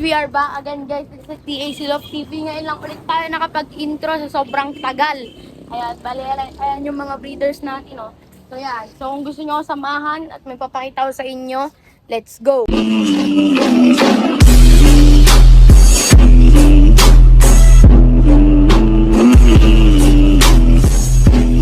we are back again guys sa TAC Love TV. Ngayon lang ulit tayo nakapag-intro sa sobrang tagal. Ayan, bali, ayan yung mga breeders natin, oh. So yan, so kung gusto nyo ako samahan at may papakita ko sa inyo, let's go!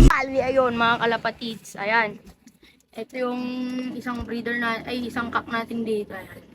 Bali, ayun mga kalapatids, ayan. Ito yung isang breeder na, ay isang cock natin dito, ayan.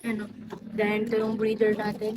Ano, dahil ito yung breeder natin.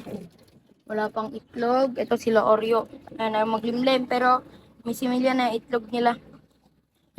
Wala pang itlog. Ito sila Oreo. Ayan, ay maglimlim. Pero may similya na itlog nila.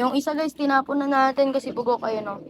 Yung isa guys, tinapon na natin kasi bugok. Ayan o.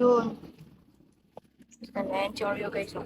Yun. Ayan si Oreo guys. O.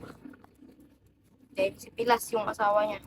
Then si Pilas yung asawa niya.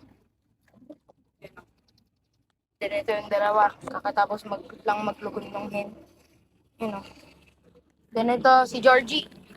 Ayan o. Then ito yung dalawa. Kakatapos maglukon ng hen. Ayan o. Then ito si Georgie.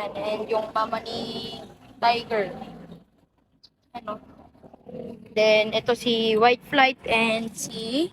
And yung mama ni Tiger. Ano? Then ito si White Flight and si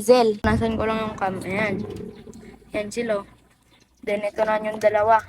Zell. Nasan ko lang yung cam. Ayan. Yan sila. Then ito na yung dalawa.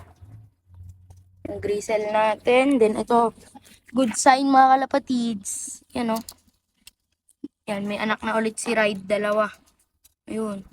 Yung Grisel natin. Then ito. Good sign mga kalapatids. Yan o. Yan. May anak na ulit si Ride. Dalawa. Ayun.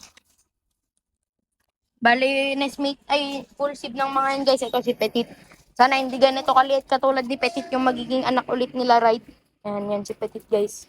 Bali, nesmate ay full sib ng mga yan guys. Ito si Petit. Sana hindi ganito kaliit katulad ni Petit yung magiging anak ulit nila, right? Ayan, yan si Petit guys.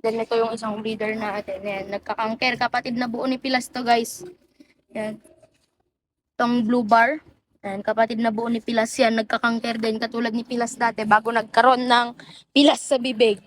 Then ito yung isang breeder natin. Ayan, nagkakangker. Kapatid na buo ni Pilas to guys. Ayan. Itong blue bar. Ayan, kapatid na buo ni Pilas yan. Nagkakangker din katulad ni Pilas dati bago nagkaroon ng pilas sa bibig.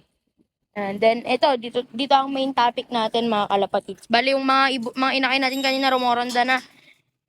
And then, dito ang main topic natin mga kalapatids. Bali, yung mga inakay natin kanina, rumoronda na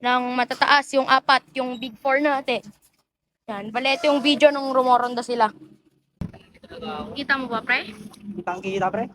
ng matataas, yung apat, yung big four natin. Yan, bali, ito yung video nung rumoronda sila. Kita mo ba, pre? Kitang kita, pre.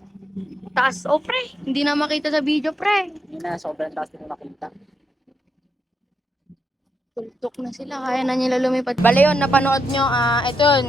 Taas, oh, pre. Hindi na makita sa video, pre. Hindi na, sobrang taas din nakita. Tultok na sila, kaya na nila lumipad. Bale yun, napanood nyo,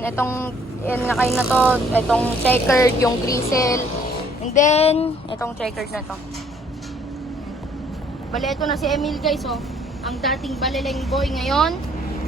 itong nakay na to, itong checkered, yung Grisel, and then, itong checkered na to. Bale, ito na si Emil guys, oh. Ang dating baleleng boy ngayon,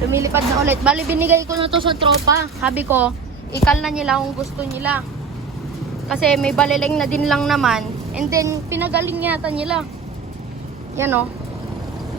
lumilipad na ulit. Bale, binigay ko na to sa tropa. Sabi ko, ikal na nila kung gusto nila. Kasi may baleleng na din lang naman, and then, pinagaling yata nila. Yan, oh.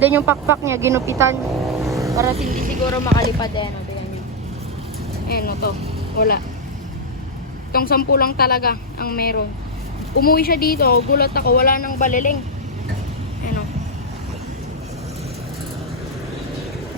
Then yung pakpak niya, ginupitan. Para hindi siguro makalipad. Ayan o, tignan nyo. Ayan o to. Wala. Itong 10 lang talaga ang meron. Umuwi siya dito. Gulat ako. Wala nang baliling. Ayan o.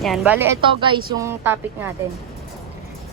Yan. Bali ito guys yung topic natin.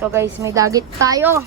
Ito guys. May dagit tayo.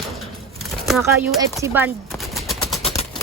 Naka UFC band.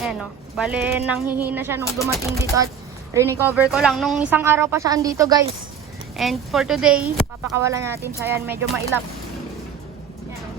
Ayan o. Bali nanghihina siya nung dumating dito at recover ko lang. Nung isang araw pa siya andito guys. And for today, papakawalan natin siya. Yan, medyo mailap. Yan.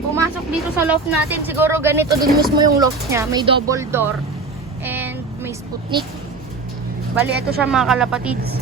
Pumasok dito sa loft natin. Siguro ganito din mismo yung loft niya. May double door. And may Sputnik. Bali, ito siya mga kalapatids.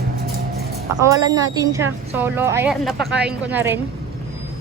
Pakawalan natin siya. Solo. Ayan, napakain ko na rin.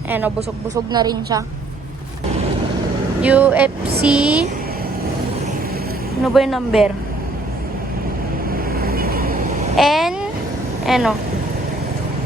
Ayan, busog-busog na rin siya. UFC. Ano ba yung number?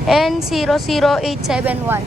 N00871.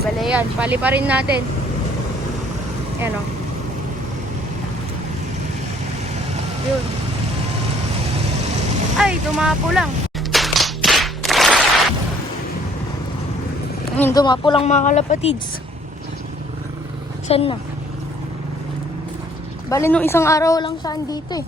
Bale yan, pali pa rin natin. Ayan o. Yun. Ay, dumapo lang. Dumapo lang mga kalapatids. Saan na? Bale nung isang araw lang siya andito eh.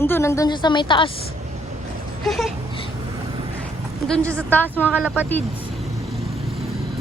Nandun siya sa may taas. Nandun siya sa taas mga kalapatids.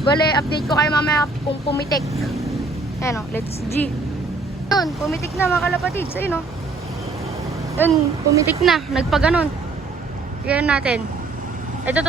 Bale, update ko kayo mamaya kung pumitik. Ayan o, let's G. Yun, pumitik na mga kalapatids. Ayun o. Yun, pumitik na. Nagpaganon. Tignan natin. Ito.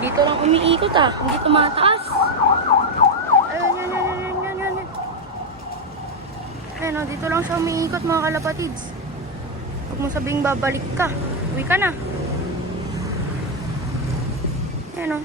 Dito lang umiikot ah. Hindi tumataas. Ayun. Ayan o, dito lang siya umiikot mga kalapatids. Huwag mo sabing babalik ka. Uwi ka na. Ayan o.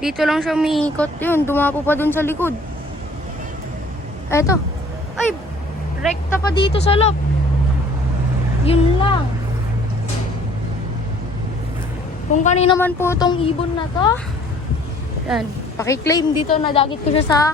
Dito lang siya umiikot. Yun, dumapo pa dun sa likod. Eto. Ay, rekta pa dito sa loft. Yun lang. Kung kanina man po itong ibon na to. Yan. Pakiklaim dito, nadagit ko siya sa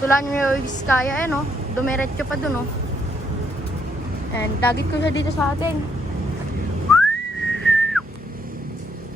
Sulanyo Vizcaya. Ayan o. Dumiretso pa dun o. Yan. Dagit ko siya dito sa atin.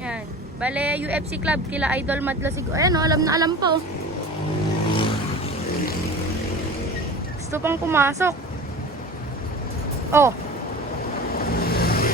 Yan. Bale, UFC Club, kila Idol Madlasig. Ayan o, alam na alam pa o. Gusto pang pumasok. Oh.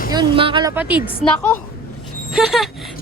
Yun mga kalapatids. Nako.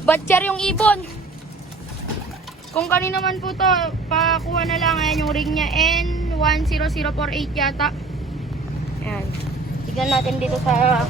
Batcher yung ibon. Kung kanina man po to, pakuha na lang. Ayan yung ring niya. N10048 yata. Ayan. Tignan natin dito sa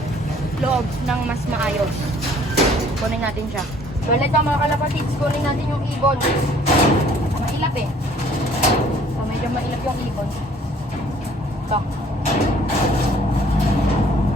loob ng mas maayos. Kunin natin siya. Wala ka mga kalapatids. Kunin natin yung ibon. Mailap eh. So, medyo mailap yung ibon. Ito.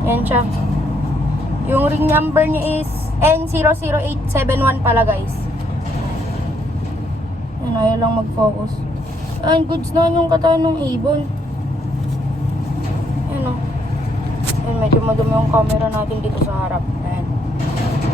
Ayan siya. Yung ring number niya is N00871 pala guys. Yan, ayaw lang mag-focus. Ayan, goods na yung katawan ng ibon. Ayan o. Ayan, medyo madumi yung camera natin dito sa harap. Ayan.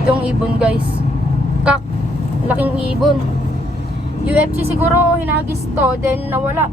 Yung ibon guys. Kak. Laking ibon. UFC siguro hinagis to, then nawala.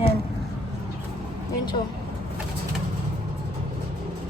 Ayan. Ayan siya.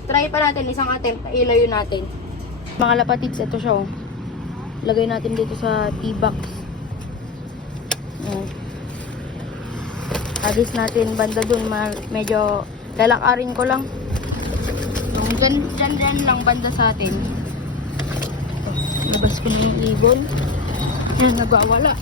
Try pa natin isang attempt, ilayo natin. Mga lapatids, ito siya oh. Lagay natin dito sa T-box. Agis natin banda dun, medyo lalakarin ko lang. Dyan lang banda sa atin. Labas ko na yung ibon. Yan, nagwawala.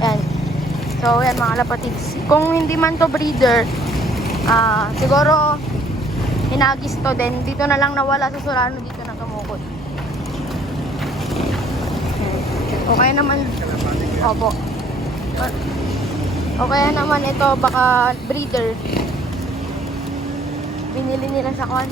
Yan. So, yan mga lapatids. Kung hindi man to breeder, siguro hinagis to din. Dito na lang nawala sa Solano, dito na tumukod. Okay naman. Opo. Okay naman ito, baka breeder. Binili nila sa kwan.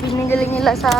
Binili nila sa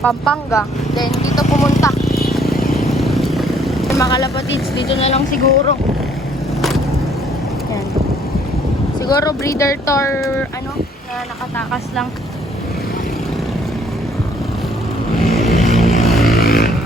Pampanga. Then dito pumunta. Mga kalapatids, dito na lang siguro. Yan. Siguro breeder tour, ano, na nakatakas lang.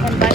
Yan ba?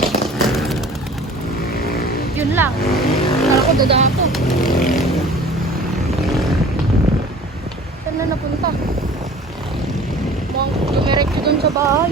Yun lang. Kala ko dada ako. Saan na napunta? Mukhang dumiretso dun sa bahay.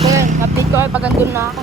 So yan, update ko ay pag andun na ako.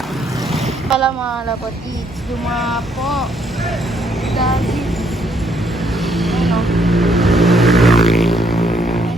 Pala mga lapatids, lumako. Dahil ano,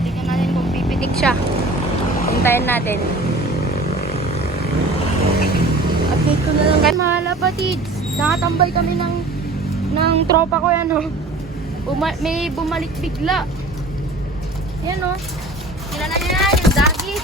tingnan natin kung pipitik siya. Puntayan natin. Update ko na lang kayo mga lapatids. Nakatambay kami ng tropa ko yan oh. May bumalik bigla. Yan oh. Kilala niya yan, yung dagis.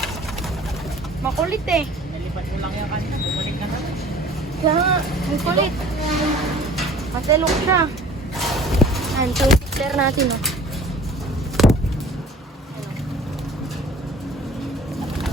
Makulit eh. Nilipat mo lang yan kanina, bumalik na naman. Kaya nga, makulit. Maselok siya. Ayan, so i-declare natin oh.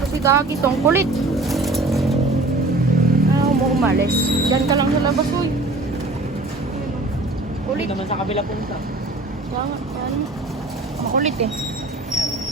Kasi gagi tong kulit. Umalis. Diyan ka lang sa labas, uy. Kulit. Naman sa kabila punta. Kaya nga, yan. Makulit eh.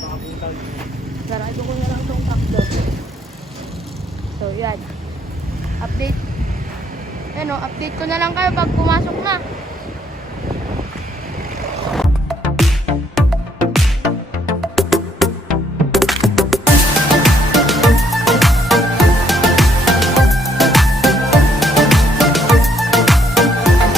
Makapunta. Sarado ko na lang itong takdo. So, yan. Update. Ano, update ko na lang kayo pag pumasok na.